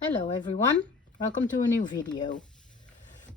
Hello everyone, welcome to a new video.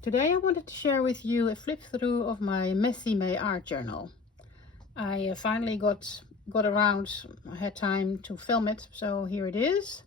Today I wanted to share with you a flip through of my Messy May art journal. I finally got around, I had time to film it, so here it is.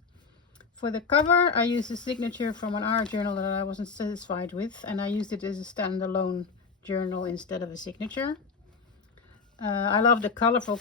For the cover I used a signature from an art journal that I wasn't satisfied with, and I used it as a standalone journal instead of a signature. I love the colorful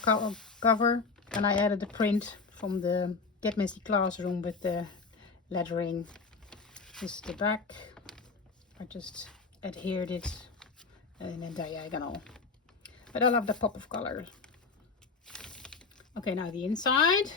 cover, and I added the print from the Get Messy classroom with the lettering. This is the back. I just adhered it in a diagonal, but I love the pop of color. Okay, now the inside,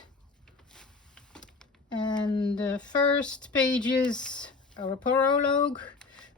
and the first pages are a prologue,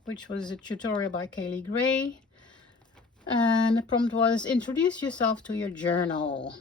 which was a tutorial by Kaylee Gray, and the prompt was introduce yourself to your journal.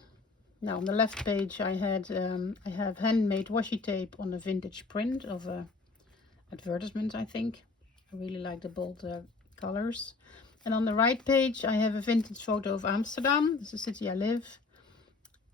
Now on the left page I have handmade washi tape on a vintage print of a advertisement, I think. I really like the bold colors. And on the right page I have a vintage photo of Amsterdam. This is the city I live.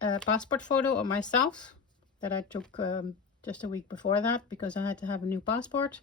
A passport photo of myself that I took just a week before that because I had to have a new passport.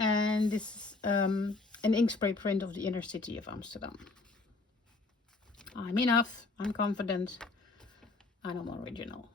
And this is an ink spray print of the inner city of Amsterdam. I'm enough, I'm confident, and I'm original.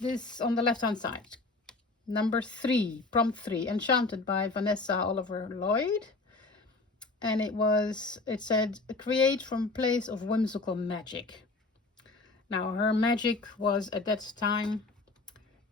This on the left hand side, number 3, prompt 3, Enchanted by Vanessa Oliver Lloyd, and it said create from a place of whimsical magic. Now her magic was at that time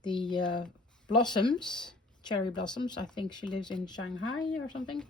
the blossoms, cherry blossoms. I think she lives in Shanghai or something,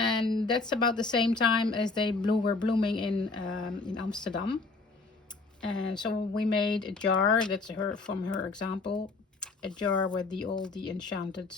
and that's about the same time as they were blooming in Amsterdam. And so we made a jar, that's from her example, a jar where all the enchanted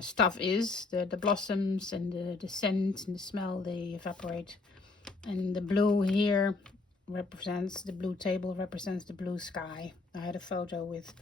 stuff is, the blossoms and the scent and the smell, they evaporate. And the blue here represents, the blue table represents the blue sky. I had a photo with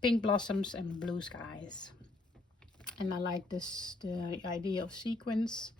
pink blossoms and blue skies. And I like this, the idea of sequins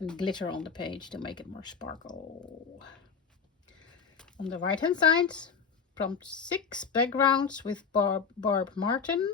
and glitter on the page to make it more sparkle. On the right hand side, prompt 6, backgrounds with Barb Martin.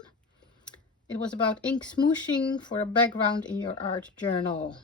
It was about ink smooshing for a background in your art journal.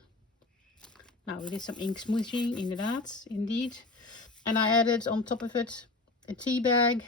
Now we did some ink smooshing, indeed. And I added on top of it a tea bag.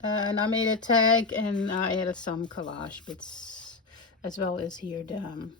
And I made a tag, and I added some collage bits, as well as here the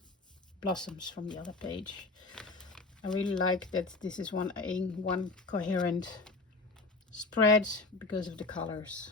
blossoms from the other page. I really like that this is one coherent spread because of the colors.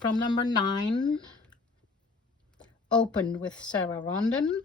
From number 9, Open with Sarah Rondon.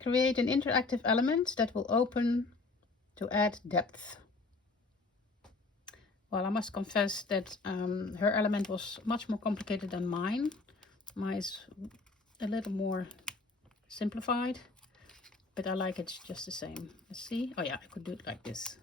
Create an interactive element that will open to add depth. Well, I must confess that her element was much more complicated than mine. Mine is a little more simplified, but I like it just the same. Let's see. Oh yeah, I could do it like this.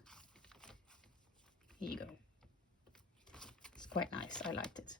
Here you go. It's quite nice. I liked it.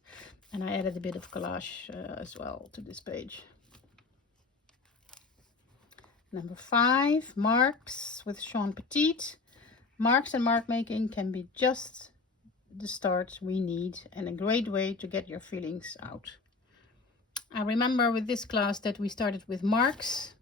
And I added a bit of collage as well to this page. Number 5, marks with Sean Petit. Marks and mark making can be just the start we need and a great way to get your feelings out. I remember with this class that we started with marks,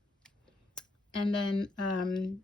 and then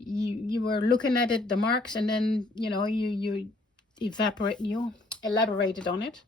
you were looking at it, the marks, and then you elaborated on it.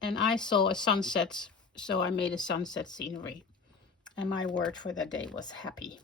And I saw a sunset, so I made a sunset scenery, and my word for that day was happy.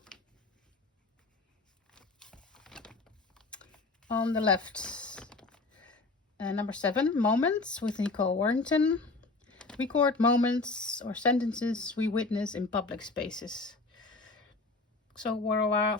On the left, number 7, moments with Nicole Warrington. Record moments or sentences we witness in public spaces. So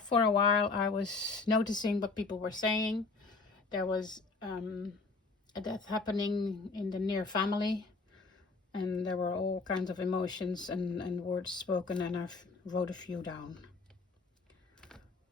for a while I was noticing what people were saying. There was a death happening in the near family, and there were all kinds of emotions and words spoken, and I wrote a few down.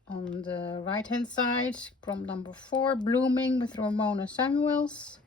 On the right hand side, prompt number 4, blooming with Ramona Samuels.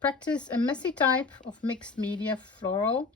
Practice a messy type of mixed media floral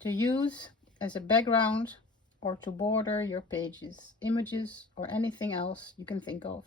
to use as a background or to border your pages, images, or anything else you can think of.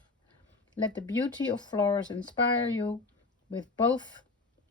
Let the beauty of flowers inspire you with both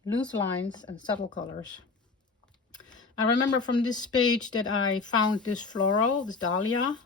loose lines and subtle colors. I remember from this page that I found this floral, this dahlia,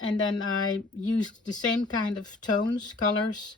and then I used the same kind of tones, colors,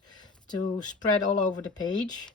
to spread all over the page,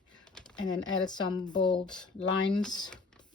and then added some bold lines,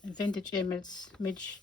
a vintage image,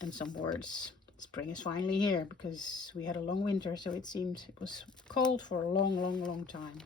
and some words. Spring is finally here, because we had a long winter, so it seemed it was cold for a long time.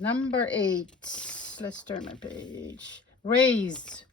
Number 8. Let's turn my page. Raised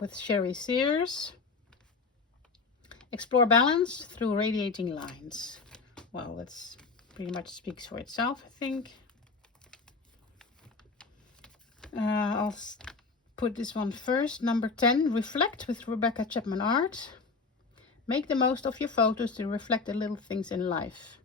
with Sherry Sears. Explore balance through radiating lines. Well, that's pretty much speaks for itself, I think. I'll put this one first. Number 10, reflect with Rebecca Chapman Art. Make the most of your photos to reflect the little things in life.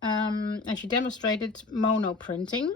And she demonstrated mono printing.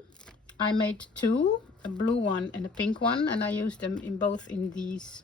I made 2, a blue one and a pink one, and I used them in both in these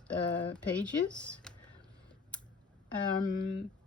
pages.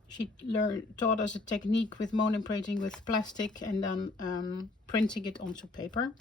She taught us a technique with mono printing with plastic and then printing it onto paper.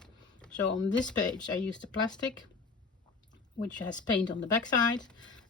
So on this page I used the plastic, which has paint on the back side,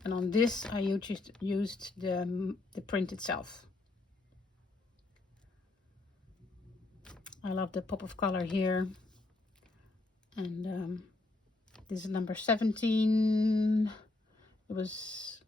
and on this I used the print itself. I love the pop of color here. And this is number 17. It was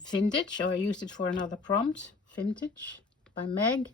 vintage, so I used it for another prompt. Vintage by Meg.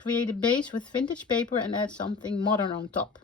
Create a base with vintage paper and add something modern on top.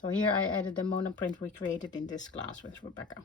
So here I added the monoprint we created in this class with Rebecca.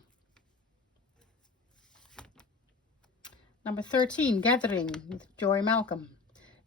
Number 13, gathering with Joy Malcolm.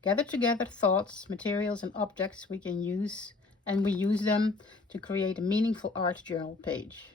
Gather together thoughts, materials, and objects we can use, and we use them to create a meaningful art journal page.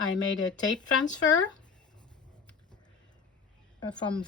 I made a tape transfer from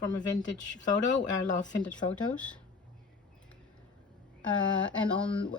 a vintage photo. I love vintage photos. And on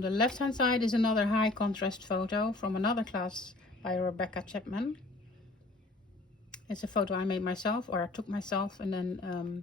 the left hand side is another high contrast photo from another class by Rebecca Chapman. It's a photo I made myself, or I took myself, and then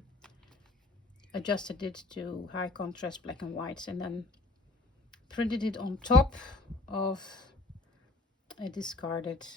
adjusted it to high contrast black and whites, and then printed it on top of a discarded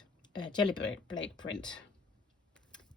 jelly plate print.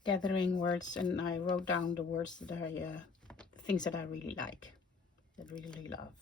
Gathering words, and I wrote down the words that I things that I really like, that really love.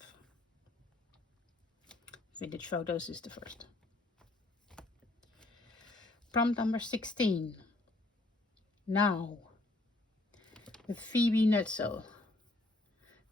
Vintage photos is the first. Prompt number 16. Now, with Phoebe Nutzel.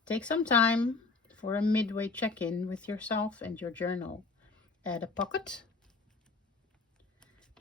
Take some time for a midway check-in with yourself and your journal. Add a pocket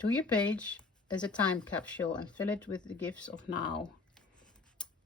to your page as a time capsule and fill it with the gifts of now.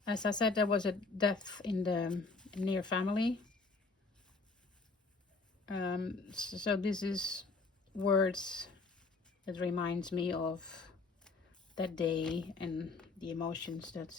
As I said, there was a death in the near family. So this is words that reminds me of that day and the emotions that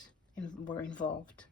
were involved.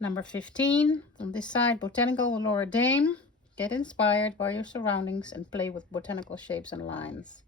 Number 15, on this side, Botanical with Laura Dame. Get inspired by your surroundings and play with botanical shapes and lines.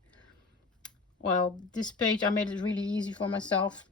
Well, this page I made it really easy for myself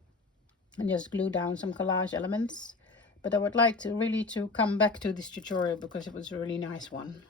and just glue down some collage elements. But I would like to come back to this tutorial because it was a really nice one.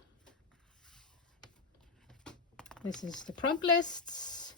This is the prompt lists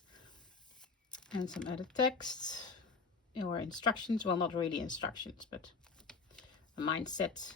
and some added text or instructions. Well, not really instructions, but a mindset.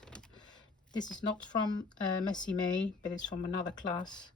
This is not from Messy May, but it's from another class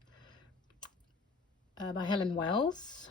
by Helen Wells.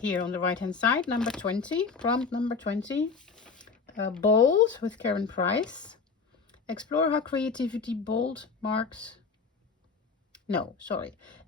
Here on the right hand side, number 20, prompt number 20. Bold with Karen Price. Explore how creativity bold marks.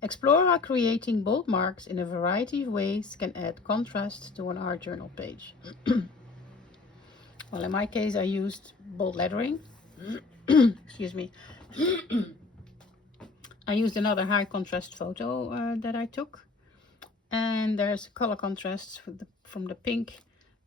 Explore how creating bold marks in a variety of ways can add contrast to an art journal page. Well, in my case, I used bold lettering. Excuse me. I used another high contrast photo that I took. And there's color contrasts from the pink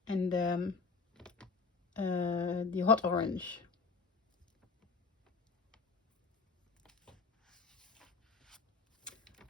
and the hot orange.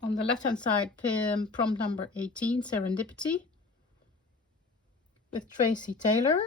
On the left hand side, prompt number 18, Serendipity. with Tracy Taylor.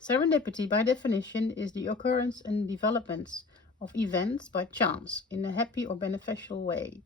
Serendipity, by definition, is the occurrence and developments of events by chance in a happy or beneficial way.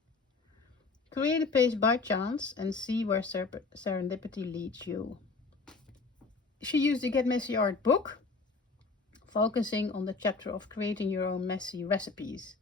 Create a page by chance and see where serendipity leads you. She used the Get Messy Art book, focusing on the chapter of creating your own messy recipes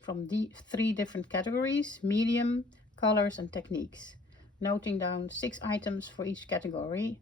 from the 3 different categories: medium, colors, and techniques, noting down 6 items for each category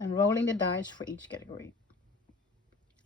and rolling the dice for each category.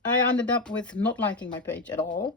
I ended up with not liking my page at all,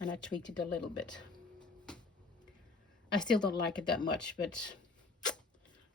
and I tweaked it a little bit. I still don't like it that much, but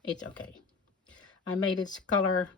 it's okay. I made its color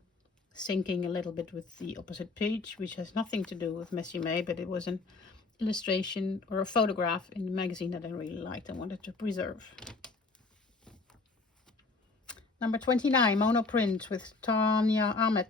syncing a little bit with the opposite page, which has nothing to do with Messy May, but it was an illustration or a photograph in the magazine that I really liked and wanted to preserve. Number 29, Monoprint with Tanya Ahmed.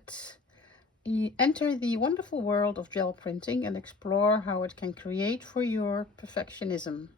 Enter the wonderful world of gel printing and explore how it can create for your perfectionism.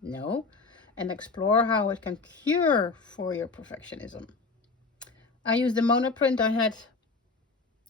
No, and explore how it can cure for your perfectionism. I used the monoprint I had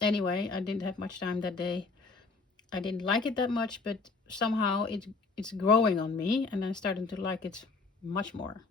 anyway. I didn't have much time that day. I didn't like it that much, but somehow it's growing on me, and I'm starting to like it much more.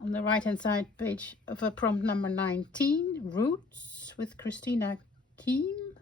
On the right hand side page of a prompt number 19, Roots with Christina Keem.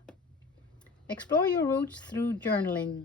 Explore your roots through journaling,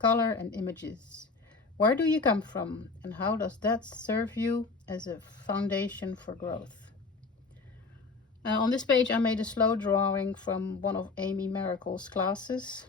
color, and images. Where do you come from, and how does that serve you as a foundation for growth? On this page I made a slow drawing from one of Amy Miracle's classes,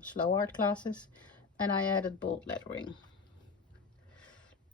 slow art classes, and I added bold lettering.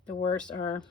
The words are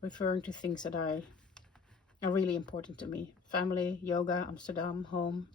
referring to things that are really important to me: family, yoga, Amsterdam, home.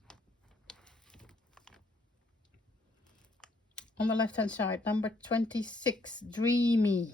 On the left hand side, number 26, Dreamy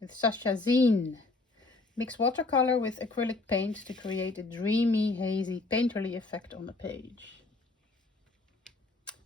with Sasha Zine. Mix watercolor with acrylic paint to create a dreamy, hazy, painterly effect on the page.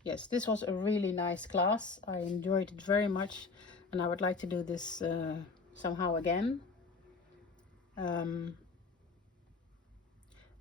Yes, this was a really nice class. I enjoyed it very much, and I would like to do this somehow again.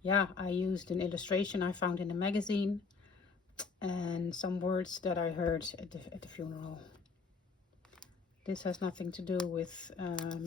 Yeah, I used an illustration I found in a magazine and some words that I heard at the funeral. This has nothing to do with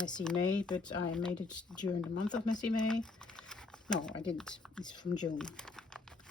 Messy May, but I made it during the month of Messy May. No, I didn't. It's from June.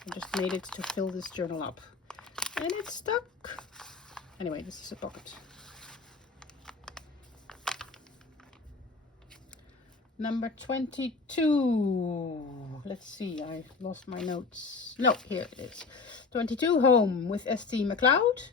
I just made it to fill this journal up. And it's stuck. Anyway, this is a pocket. Number 22. Let's see, I lost my notes. No, here it is. 22, Home with St. McLeod.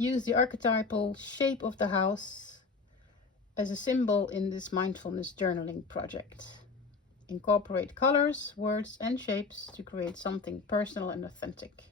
Use the archetypal shape of the house as a symbol in this mindfulness journaling project. Incorporate colors, words, and shapes to create something personal and authentic.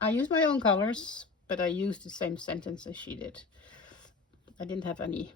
I used my own colors, but I used the same sentence as she did. I didn't have any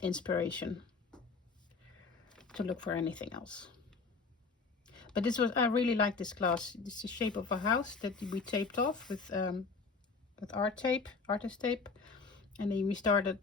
inspiration to look for anything else. But this was, I really like this class. This is the shape of a house that we taped off with artist tape, and then we started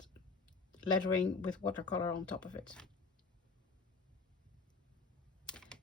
lettering with watercolor on top of it.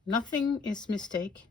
Nothing is mistake.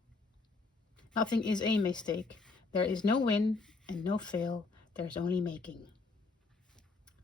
Nothing is a mistake. There is no win and no fail. There's only making.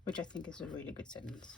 Which I think is a really good sentence.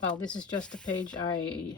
Well, this is just the page I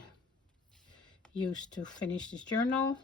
used to finish this journal.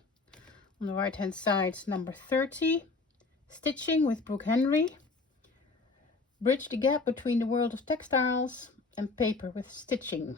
On the right hand side, number 30. Stitching with Brooke Henry. Bridge the gap between the world of textiles and paper with stitching.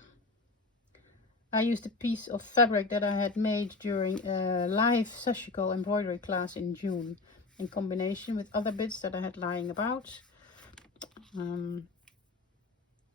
I used a piece of fabric that I had made during a live Sashiko embroidery class in June, in combination with other bits that I had lying about.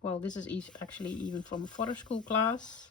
Well, this is actually even from a photo school class,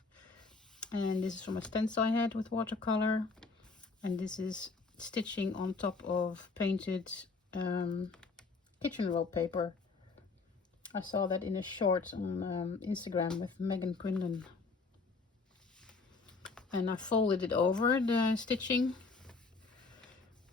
and this is from a stencil I had with watercolor, and this is stitching on top of painted kitchen roll paper. I saw that in a short on Instagram with Megan Quinlan. And I folded it over the stitching,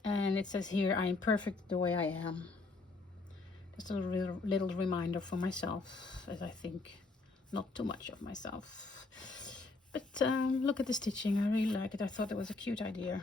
and it says here, I am perfect the way I am. Just a little reminder for myself, as I think not too much of myself. But look at the stitching, I really like it. I thought it was a cute idea.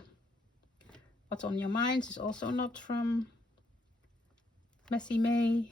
What's on Your Minds is also not from Messy May,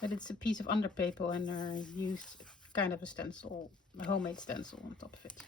but it's a piece of underpaper, and I used kind of a stencil, a homemade stencil on top of it.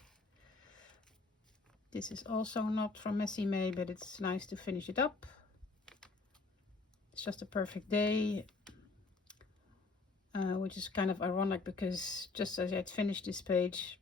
This is also not from Messy May, but it's nice to finish it up. It's Just a Perfect Day, which is kind of ironic because just as I had finished this page,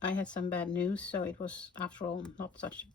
I had some bad news, so it was, after all, not such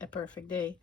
a perfect day.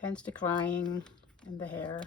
Hence the crying and the hair.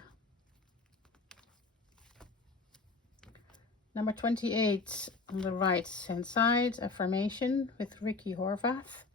Number 28 on the right hand side, affirmation with Ricky Horvath.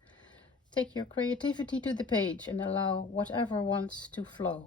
Take your creativity to the page and allow whatever wants to flow.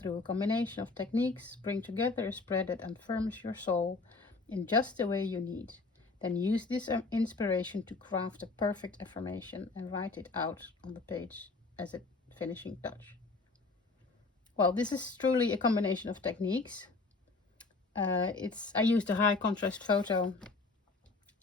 Through a combination of techniques, bring together a spread that affirms your soul in just the way you need. Then use this inspiration to craft a perfect affirmation and write it out on the page as a finishing touch. Well, this is truly a combination of techniques. I used a high contrast photo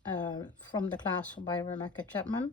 from the class by Rebecca Chapman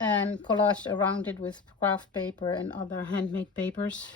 and collaged around it with craft paper and other handmade papers.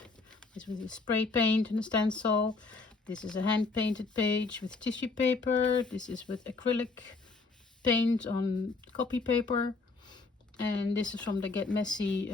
This was a spray paint and a stencil. This is a hand painted page with tissue paper. This is with acrylic paint on copy paper. And this is from the Get Messy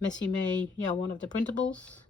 Messy May, one of the printables.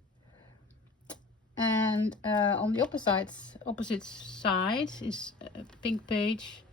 And on the opposite side is a pink page,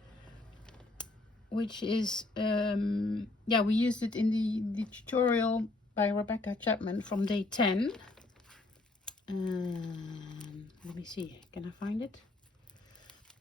which is we used it in the tutorial by Rebecca Chapman from day 10. Let me see, can I find it?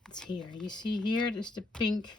It's here. You see here, there's the pink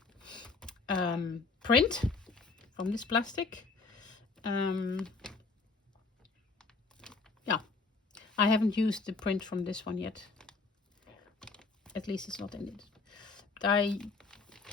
print from this plastic. I haven't used the print from this one yet. At least it's not in it. I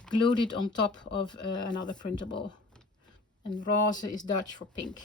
glued it on top of another printable. And rose is Dutch for pink.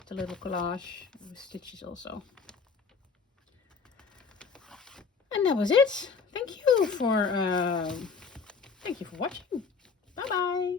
It's a little collage with stitches also. And that was it. Thank you for watching. Bye bye.